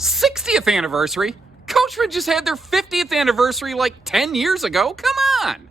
60th anniversary? Coachman just had their 50th anniversary like 10 years ago. Come on.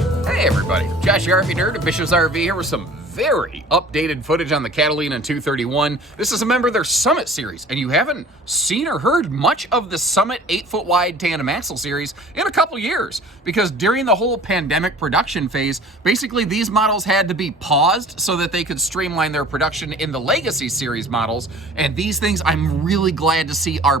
Hey everybody, Josh the RV Nerd of Bish's RV here with some very updated footage on the Catalina 231. This is a member of their Summit series, and you haven't seen or heard much of the Summit 8-foot wide tandem axle series in a couple years, because during the whole pandemic production phase, basically these models had to be paused so that they could streamline their production in the Legacy series models, and these things I'm really glad to see are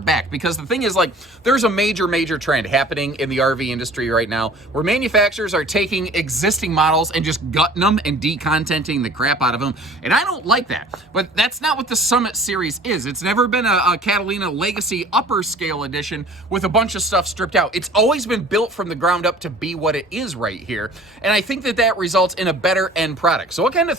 back, because the thing is, like, there's a major trend happening in the RV industry right now where manufacturers are taking existing models and just gutting them and decontenting the crap out of them, and I don't like that. But that's not what the Summit series is. It's never been a Catalina Legacy upper scale edition with a bunch of stuff stripped out. It's always been built from the ground up to be what it is right here, and I think that that results in a better end product. So what kind of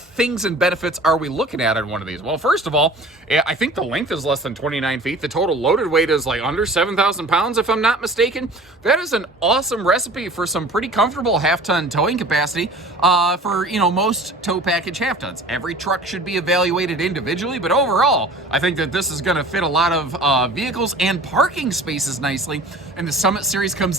things and benefits are we looking at on one of these? Well, first of all, I think the length is less than 29 feet. The total loaded weight is like under 7,000 pounds, if I'm not mistaken. That is an awesome recipe for some pretty comfortable half-ton towing capacity for, you know, most tow package half-tons. Every truck should be evaluated individually, but overall, I think that this is going to fit a lot of vehicles and parking spaces nicely, and the Summit series comes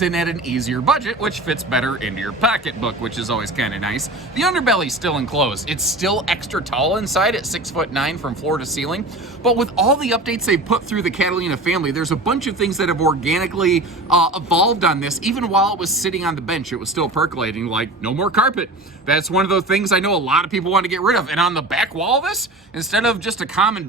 in at an easier budget, which fits better into your pocketbook, which is always kind of nice. The underbelly's still enclosed. It's still extra tall inside at 6'9" from floor to ceiling, but with all the updates they've put through the Catalina family, there's a bunch of things that have organically evolved on this. Even while it was sitting on the bench, it was still percolating, like no more carpet. That's one of those things I know a lot of people want to get rid of. And on the back wall of this, instead of just a common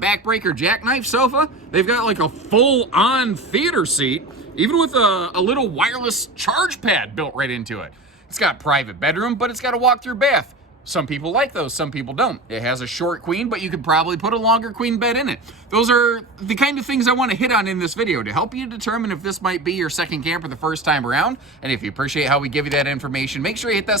backbreaker jackknife sofa, they've got like a full-on theater seat, even with a little wireless charge pad built right into it. It's got private bedroom, but it's got a walk-through bath. Some people like those, some people don't. It has a short queen, but you could probably put a longer queen bed in it. Those are the kind of things I want to hit on in this video to help you determine if this might be your second camper the first time around. And if you appreciate how we give you that information, make sure you hit that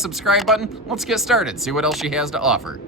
subscribe button. Let's get started, see what else she has to offer.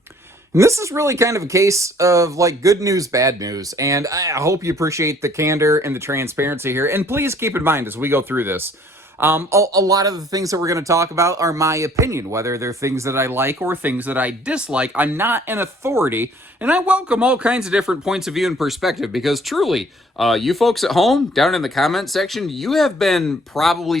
And this is really kind of a case of like good news, bad news, and I hope you appreciate the candor and the transparency here. And please keep in mind as we go through this, a lot of the things that we're going to talk about are my opinion, whether they're things that I like or things that I dislike. I'm not an authority, and I welcome all kinds of different points of view and perspective, because truly, you folks at home, down in the comment section, you have been probably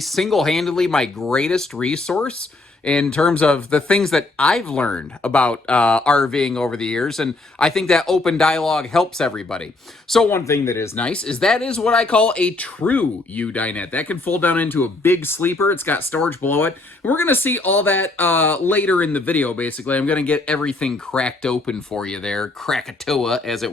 single-handedly my greatest resource in terms of the things that I've learned about RVing over the years, and I think that open dialogue helps everybody. So one thing that is nice is that is what I call a true U-dinette. That can fold down into a big sleeper. It's got storage below it. We're going to see all that later in the video, basically. I'm going to get everything cracked open for you there, Krakatoa, as it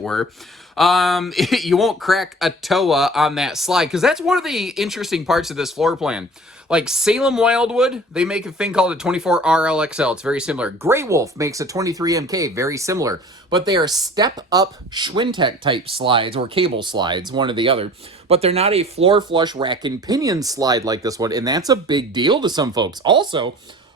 were. You won't crack a toa on that slide, because that's one of the interesting parts of this floor plan. Like Salem Wildwood, they make a thing called a 24RLXL. It's very similar. Grey Wolf makes a 23MK, very similar. But they are step-up Schwintek type slides, or cable slides, one or the other. But they're not a floor flush rack and pinion slide like this one, and that's a big deal to some folks. Also,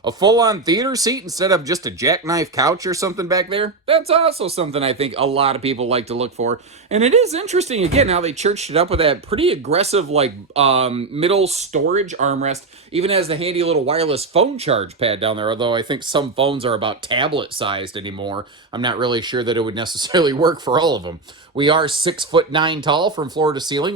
a full-on theater seat instead of just a jackknife couch or something back there, that's also something I think a lot of people like to look for. And it is interesting, again, how they churched it up with that pretty aggressive, like, middle storage armrest, even has the handy little wireless phone charge pad down there, although I think some phones are about tablet-sized anymore. I'm not really sure that it would necessarily work for all of them. We are 6'9" tall from floor to ceiling,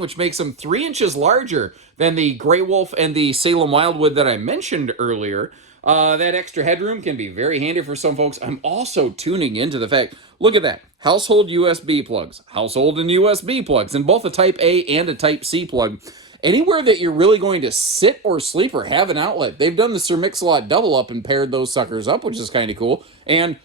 which makes them 3 inches larger than the Grey Wolf and the Salem Wildwood that I mentioned earlier. That extra headroom can be very handy for some folks. I'm also tuning into the fact, look at that, household USB plugs, household and USB plugs, and both a Type A and a Type C plug. Anywhere that you're really going to sit or sleep or have an outlet, they've done the Sir Mix-a-Lot double up and paired those suckers up, which is kind of cool. And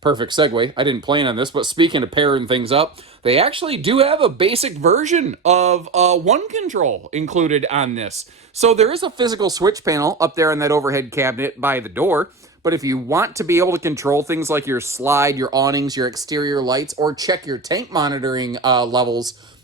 perfect segue, I didn't plan on this, but speaking of pairing things up, they actually do have a basic version of One Control included on this. So there is a physical switch panel up there in that overhead cabinet by the door. But if you want to be able to control things like your slide, your awnings, your exterior lights, or check your tank monitoring levels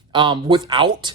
without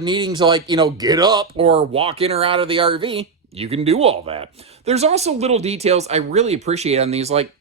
needing to, like, you know, get up or walk in or out of the RV, you can do all that. There's also little details I really appreciate on these, like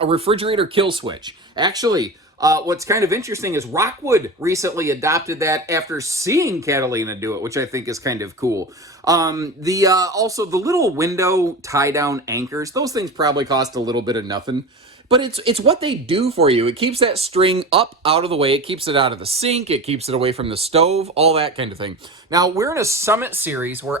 a refrigerator kill switch. Actually, what's kind of interesting is Rockwood recently adopted that after seeing Catalina do it, which I think is kind of cool. Also the little window tie-down anchors, those things probably cost a little bit of nothing. But it's what they do for you. It keeps that string up out of the way. It keeps it out of the sink. It keeps it away from the stove, all that kind of thing. Now, we're in a Summit series where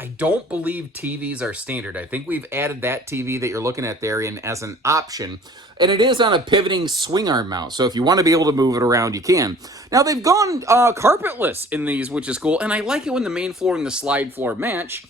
I don't believe TVs are standard. I think we've added that TV that you're looking at there in as an option. And it is on a pivoting swing arm mount. So if you want to be able to move it around, you can. Now, they've gone carpetless in these, which is cool. And I like it when the main floor and the slide floor match.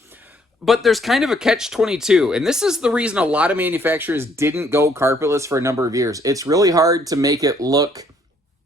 But there's kind of a catch-22, and this is the reason a lot of manufacturers didn't go carpetless for a number of years. It's really hard to make it look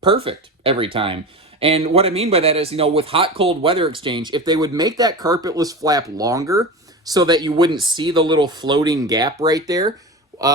perfect every time. And what I mean by that is, with hot-cold weather exchange, if they would make that carpetless flap longer so that you wouldn't see the little floating gap right there,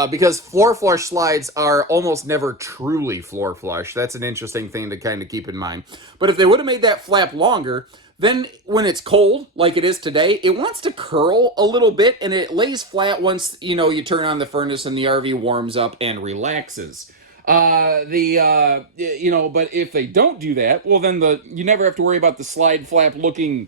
because floor flush slides are almost never truly floor flush. That's an interesting thing to kind of keep in mind. But if they would have made that flap longer, then when it's cold, like it is today, it wants to curl a little bit, and it lays flat once, you turn on the furnace and the RV warms up and relaxes. But if they don't do that, well, then you never have to worry about the slide flap looking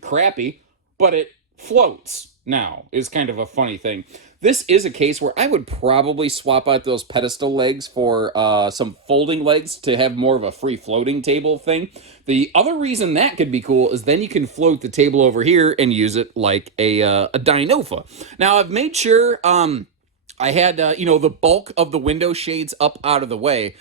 crappy, but it floats now, is kind of a funny thing. This is a case where I would probably swap out those pedestal legs for some folding legs to have more of a free floating table thing. The other reason that could be cool is then you can float the table over here and use it like a dynofa. Now, I've made sure I had, the bulk of the window shades up out of the way,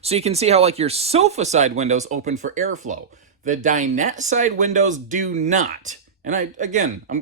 so you can see how, like, your sofa side windows open for airflow. The dinette side windows do not. And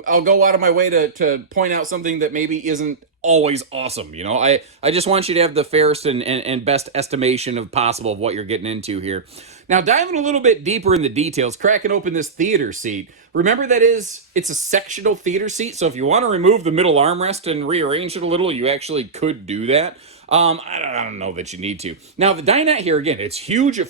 I'll go out of my way to point out something that maybe isn't always awesome. I just want you to have the fairest and best estimation of possible of what you're getting into here. Now, diving a little bit deeper in the details, cracking open this theater seat. Remember it's a sectional theater seat, so if you want to remove the middle armrest and rearrange it a little, you actually could do that. I don't know that you need to. Now, the dinette here, again, it's huge. It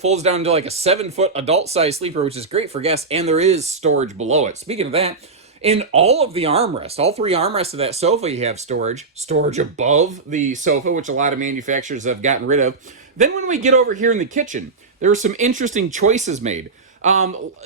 folds down to like a 7-foot adult-sized sleeper, which is great for guests, and there is storage below it. Speaking of that, in all of the armrests, all 3 armrests of that sofa, you have storage above the sofa, which a lot of manufacturers have gotten rid of. Then when we get over here in the kitchen, there are some interesting choices made.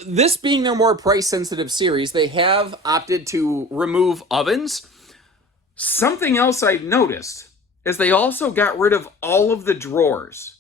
This being their more price-sensitive series, they have opted to remove ovens. Something else I noticed is they also got rid of all of the drawers.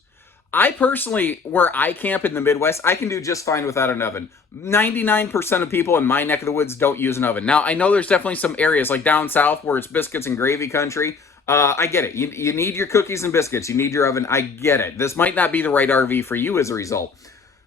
I personally, where I camp in the Midwest, I can do just fine without an oven. 99% of people in my neck of the woods don't use an oven. Now, I know there's definitely some areas like down south where it's biscuits and gravy country. I get it. You need your cookies and biscuits. You need your oven. I get it. This might not be the right RV for you as a result.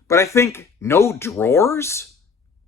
But I think no drawers?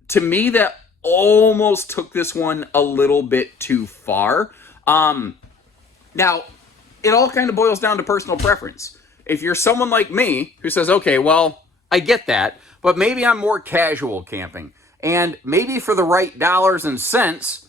To me, that almost took this one a little bit too far. Now, it all kind of boils down to personal preference. If you're someone like me who says, okay, well, I get that, but maybe I'm more casual camping, and maybe for the right dollars and cents,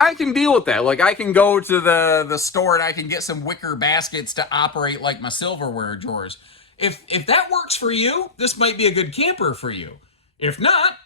I can deal with that. Like, I can go to the store and I can get some wicker baskets to operate like my silverware drawers. If that works for you, this might be a good camper for you. If not,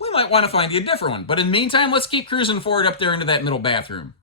we might want to find you a different one. But in the meantime, let's keep cruising forward up there into that middle bathroom.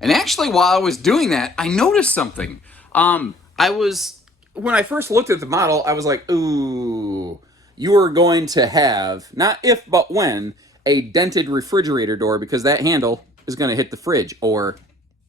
And actually, while I was doing that, I noticed something. When I first looked at the model, I was like, ooh, you are going to have, not if but when, a dented refrigerator door because that handle is going to hit the fridge, or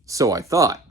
so I thought.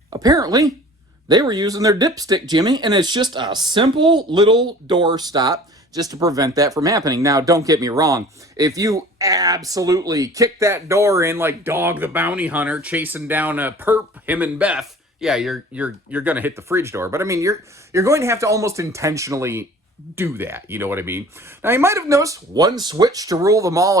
Apparently, they were using their dipstick Jimmy, and it's just a simple little door stop just to prevent that from happening. Now, don't get me wrong. If you absolutely kick that door in like Dog the Bounty Hunter chasing down a perp, him and Beth, yeah, you're going to hit the fridge door. But I mean, you're going to have to almost intentionally do that. You know what I mean? Now, you might have noticed one switch to rule them all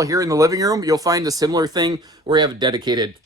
here in the living room. You'll find a similar thing where you have a dedicated,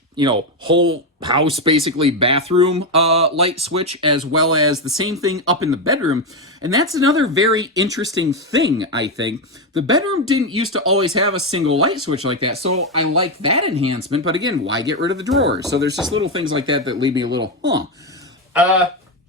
whole house, basically, bathroom light switch, as well as the same thing up in the bedroom. And that's another very interesting thing, I think. The bedroom didn't used to always have a single light switch like that, so I like that enhancement. But again, why get rid of the drawers? So there's just little things like that that leave me a little,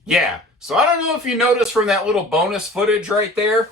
yeah. So I don't know if you noticed from that little bonus footage right there,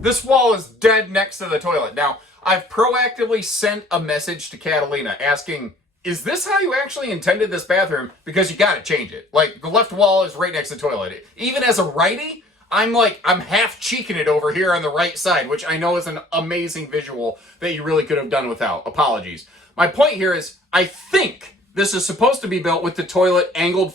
this wall is dead next to the toilet. Now, I've proactively sent a message to Catalina asking, is this how you actually intended this bathroom? Because you gotta change it. Like, the left wall is right next to the toilet. Even as a righty, I'm half cheeking it over here on the right side, which I know is an amazing visual that you really could have done without. Apologies. my point here is I think this is supposed to be built with the toilet angled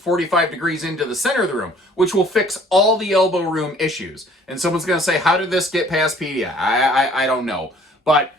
45 degrees into the center of the room, which will fix all the elbow room issues. And someone's going to say, how did this get past PDI? I don't know. But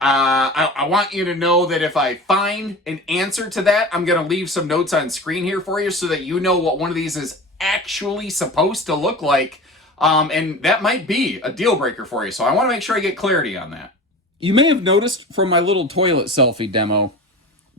I want you to know that if I find an answer to that, I'm going to leave some notes on screen here for you so that you know what one of these is actually supposed to look like. And that might be a deal breaker for you. So I want to make sure I get clarity on that. You may have noticed from my little toilet selfie demo,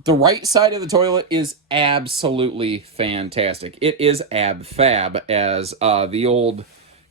the right side of the toilet is absolutely fantastic. It is ab fab, as the old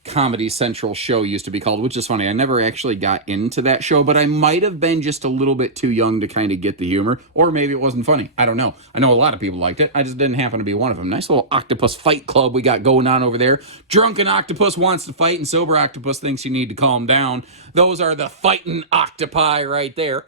Comedy Central show used to be called, which is funny. I never actually got into that show, but I might have been just a little bit too young to kind of get the humor, or maybe it wasn't funny. I don't know. I know a lot of people liked it. I just didn't happen to be one of them. Nice little octopus fight club we got going on over there. Drunken octopus wants to fight, and sober octopus thinks you need to calm down. Those are the fighting octopi right there.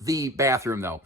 The bathroom, though.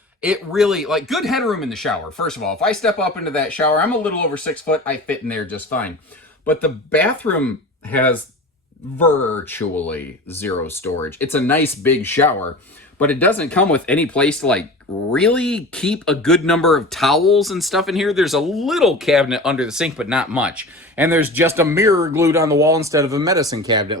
It really, like, good headroom in the shower. First of all, if I step up into that shower, I'm a little over 6 foot. I fit in there just fine. But the bathroom has virtually zero storage. It's a nice big shower, but it doesn't come with any place to, like, really keep a good number of towels and stuff in here. There's a little cabinet under the sink, but not much. And there's just a mirror glued on the wall instead of a medicine cabinet.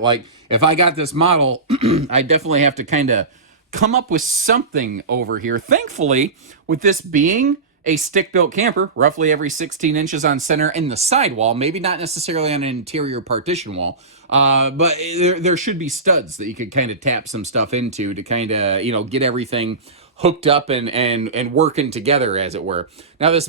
Like, if I got this model, I definitely have to kind of come up with something over here. Thankfully, with this being a stick-built camper, roughly every 16 inches on center in the sidewall, maybe not necessarily on an interior partition wall, but there should be studs that you could kind of tap some stuff into to kind of, you know, get everything hooked up and working together, as it were. Now, this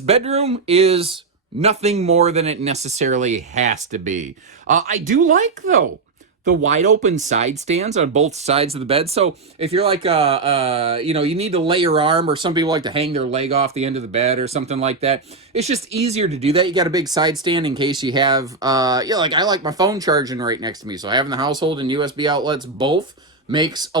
bedroom is nothing more than it necessarily has to be. I do like, though, the wide open side stands on both sides of the bed. So if you're like, you know, you need to lay your arm, or some people like to hang their leg off the end of the bed or something like that, it's just easier to do that. You got a big side stand in case you have, yeah, like I like my phone charging right next to me. So having the household and USB outlets both makes a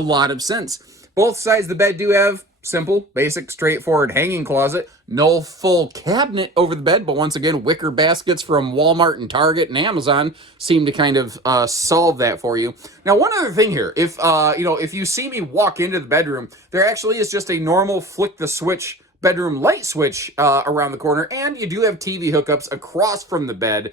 lot of sense. Both sides of the bed do have simple, basic, straightforward hanging closet. No full cabinet over the bed, but once again, wicker baskets from Walmart and Target and Amazon seem to kind of solve that for you. Now, one other thing here, if you know, if you see me walk into the bedroom, there actually is just a normal flick the switch bedroom light switch around the corner, and you do have TV hookups across from the bed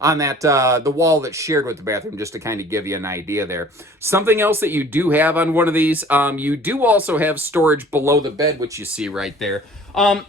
on that the wall that's shared with the bathroom, just to kind of give you an idea there. Something else that you do have on one of these, you do also have storage below the bed, which you see right there.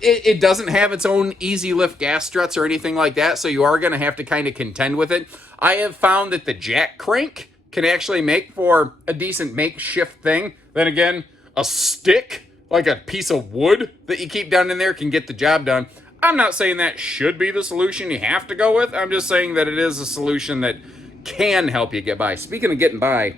It doesn't have its own easy lift gas struts or anything like that, so you are going to have to kind of contend with it. I have found that the jack crank can actually make for a decent makeshift thing. Then again, a stick, like a piece of wood that you keep down in there, can get the job done. I'm not saying that should be the solution you have to go with. I'm just saying that it is a solution that can help you get by. Speaking of getting by,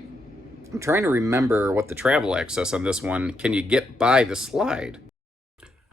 I'm trying to remember what the travel access on this one. Can you get by the slide?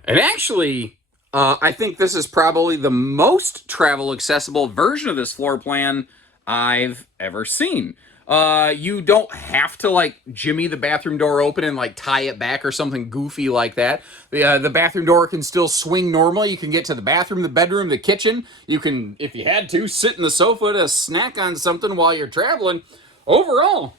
And actually, I think this is probably the most travel accessible version of this floor plan I've ever seen. You don't have to like jimmy the bathroom door open and like tie it back or something goofy like that. The bathroom door can still swing normally. You can get to the bathroom, the bedroom, the kitchen. You can, if you had to, sit in the sofa to snack on something while you're traveling. Overall,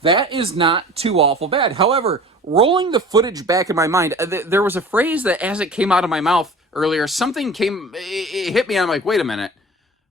that is not too awful bad. However, rolling the footage back in my mind, there was a phrase that as it came out of my mouth earlier, something came, it hit me, and I'm like, wait a minute.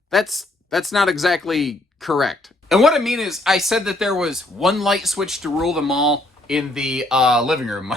That's not exactly correct. And what I mean is, I said that there was one light switch to rule them all in the living room.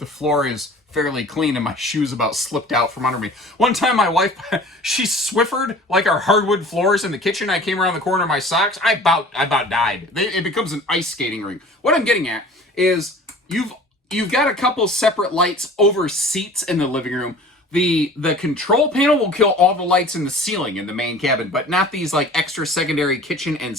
The floor is fairly clean, and my shoes about slipped out from under me. One time, my wife, she swiffered like our hardwood floors in the kitchen. I came around the corner of my socks. I about died. It becomes an ice skating rink. What I'm getting at is, you've got a couple separate lights over seats in the living room. The control panel will kill all the lights in the ceiling in the main cabin, but not these like extra secondary kitchen and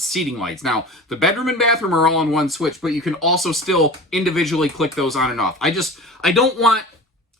seating lights. Now, the bedroom and bathroom are all on one switch, but you can also still individually click those on and off. I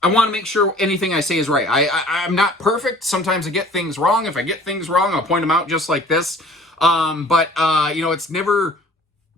want to make sure anything I say is right. I'm not perfect. Sometimes I get things wrong. If I get things wrong, I'll point them out just like this. But you know, it's never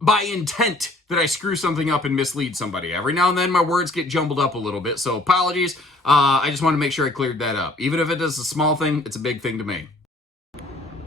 by intent that I screw something up and mislead somebody. Every now and then my words get jumbled up a little bit, so apologies. I just want to make sure I cleared that up. Even if it is a small thing, it's a big thing to me.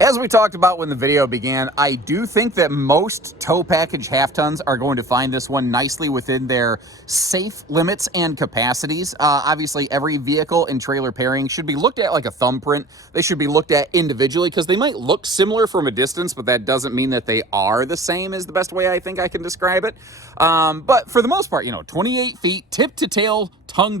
As we talked about when the video began, I do think that most tow package half tons are going to find this one nicely within their safe limits and capacities. Obviously, every vehicle and trailer pairing should be looked at like a thumbprint. They should be looked at individually because they might look similar from a distance, but that doesn't mean that they are the same is the best way I think I can describe it. But for the most part, 28 feet, tip to tail, tongue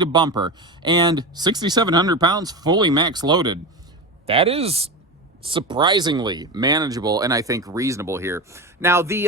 to bumper, and 6,700 pounds fully max loaded. That is surprisingly manageable and I think reasonable here. Now the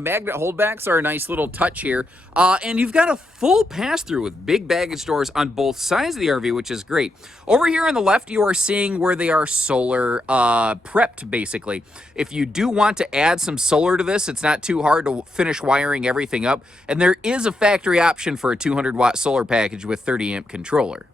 magnet holdbacks are a nice little touch here, and you've got a full pass-through with big baggage doors on both sides of the RV, which is great. Over here on the left, you are seeing where they are solar prepped, basically. If you do want to add some solar to this, it's not too hard to finish wiring everything up, and there is a factory option for a 200-watt solar package with 30-amp controller.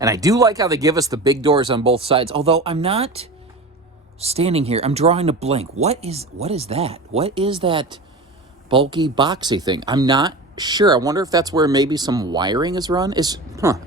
And I do like how they give us the big doors on both sides, although I'm not standing here. I'm drawing a blank. What is that? What is that bulky, boxy thing? I'm not sure. I wonder if that's where maybe some wiring is run.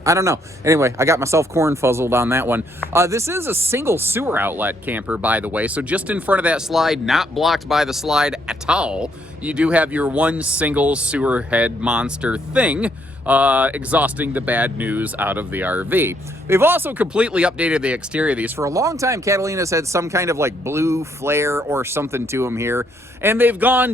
I don't know. Anyway, I got myself corn-fuzzled on that one. This is a single sewer outlet camper, by the way, so just in front of that slide, not blocked by the slide at all, you do have your one single sewer head monster thing, exhausting the bad news out of the RV. They've also completely updated the exterior of these. For a long time, Catalina's had some kind of like blue flare or something to them here, and they've gone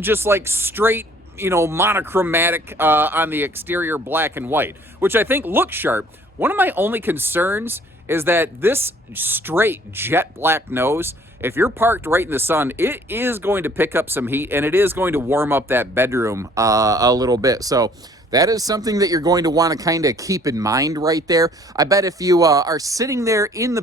just like straight, monochromatic on the exterior, black and white, which I think looks sharp. One of my only concerns is that this straight jet black nose, if you're parked right in the sun, it is going to pick up some heat, and it is going to warm up that bedroom a little bit. So that is something that you're going to want to kind of keep in mind right there. I bet if you are sitting there in the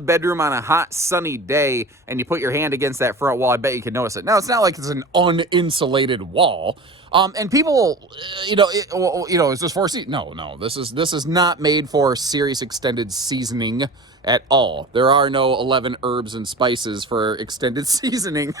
bedroom on a hot, sunny day and you put your hand against that front wall, I bet you can notice it. Now, it's not like it's an uninsulated wall. And people, is this for No, this is not made for serious extended seasoning at all. There are no 11 herbs and spices for extended seasoning.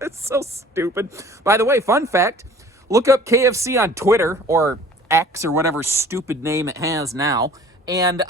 It's so stupid. By the way, fun fact, look up KFC on Twitter, or X, or whatever stupid name it has now, and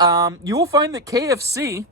you will find that KFC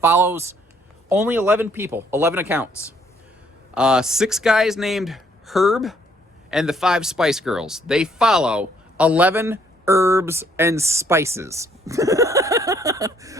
follows only 11 people, 11 accounts. 6 guys named Herb and the 5 Spice Girls. They follow 11 herbs and spices.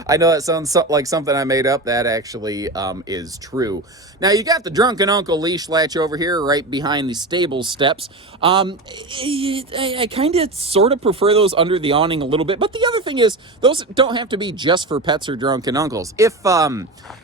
I know that sounds like something I made up. That actually is true. Now, you got the drunken uncle leash latch over here right behind the stable steps. I kind of sort of prefer those under the awning a little bit. But the other thing is, those don't have to be just for pets or drunken uncles. If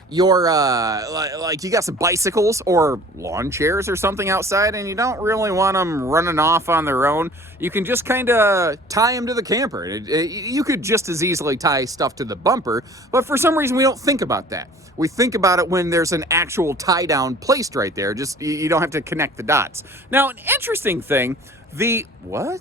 you're like you got some bicycles or lawn chairs or something outside and you don't really want them running off on their own, you can just kind of tie them to the camper. You could just as easily tie stuff to the bumper, but for some reason we don't think about that. We think about it when there's an actual tie down placed right there. Just, you don't have to connect the dots. Now, an interesting thing,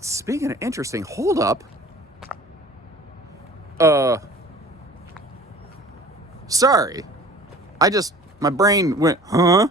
Speaking of interesting, hold up. Sorry. My brain went, huh?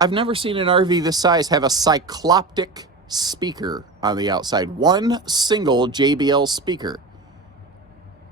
I've never seen an RV this size have a cycloptic speaker on the outside. One single JBL speaker.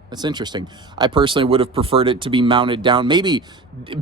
That's interesting. I personally would have preferred it to be mounted down, maybe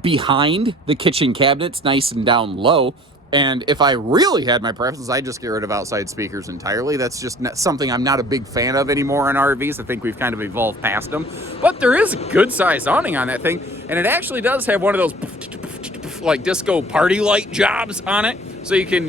behind the kitchen cabinets, nice and down low. And if I really had my preference, I'd just get rid of outside speakers entirely. That's just something I'm not a big fan of anymore on RVs. I think we've kind of evolved past them. But there is a good-sized awning on that thing, and it actually does have one of those like disco party light jobs on it, so you can,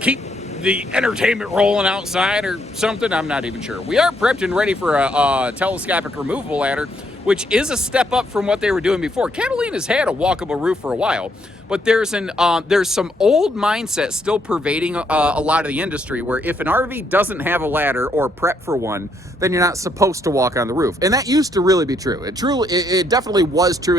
keep the entertainment rolling outside or something. I'm not even sure. We are prepped and ready for a telescopic removable ladder, which is a step up from what they were doing before. Catalina's had a walkable roof for a while, but there's some old mindset still pervading a lot of the industry where if an RV doesn't have a ladder or prep for one, then you're not supposed to walk on the roof. And that used to really be true. It definitely was true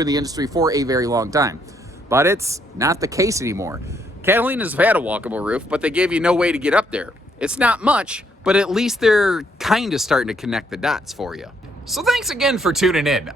in the industry for a very long time, but it's not the case anymore. Catalina's had a walkable roof, but they gave you no way to get up there. It's not much, but at least they're kind of starting to connect the dots for you. So thanks again for tuning in.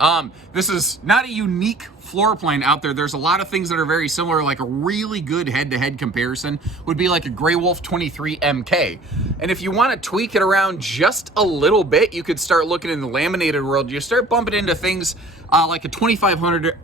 This is not a unique floor plan out there. There's a lot of things that are very similar, like a really good head-to-head comparison would be like a Grey Wolf 23 MK. And if you want to tweak it around just a little bit, you could start looking in the laminated world. You start bumping into things like a 2500,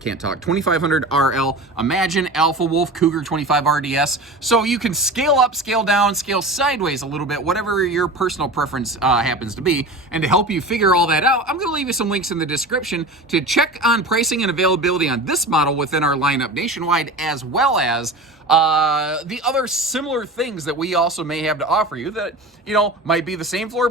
can't talk, 2500 RL, Imagine, Alpha Wolf, Cougar 25 RDS. So you can scale up, scale down, scale sideways a little bit, whatever your personal preference happens to be. And to help you figure all that out, I'm going to leave you some links in the description to check on pricing and availability on this model within our lineup nationwide, as well as the other similar things that we also may have to offer you that, you know, might be the same floor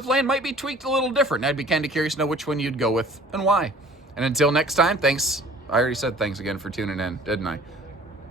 plan, might be tweaked a little different. I'd be kind of curious to know which one you'd go with and why. And until next time, thanks. I already said thanks again for tuning in, didn't I?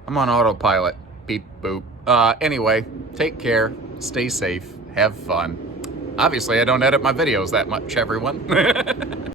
I'm on autopilot. Beep, boop. Anyway, take care, stay safe, have fun. Obviously, I don't edit my videos that much, everyone.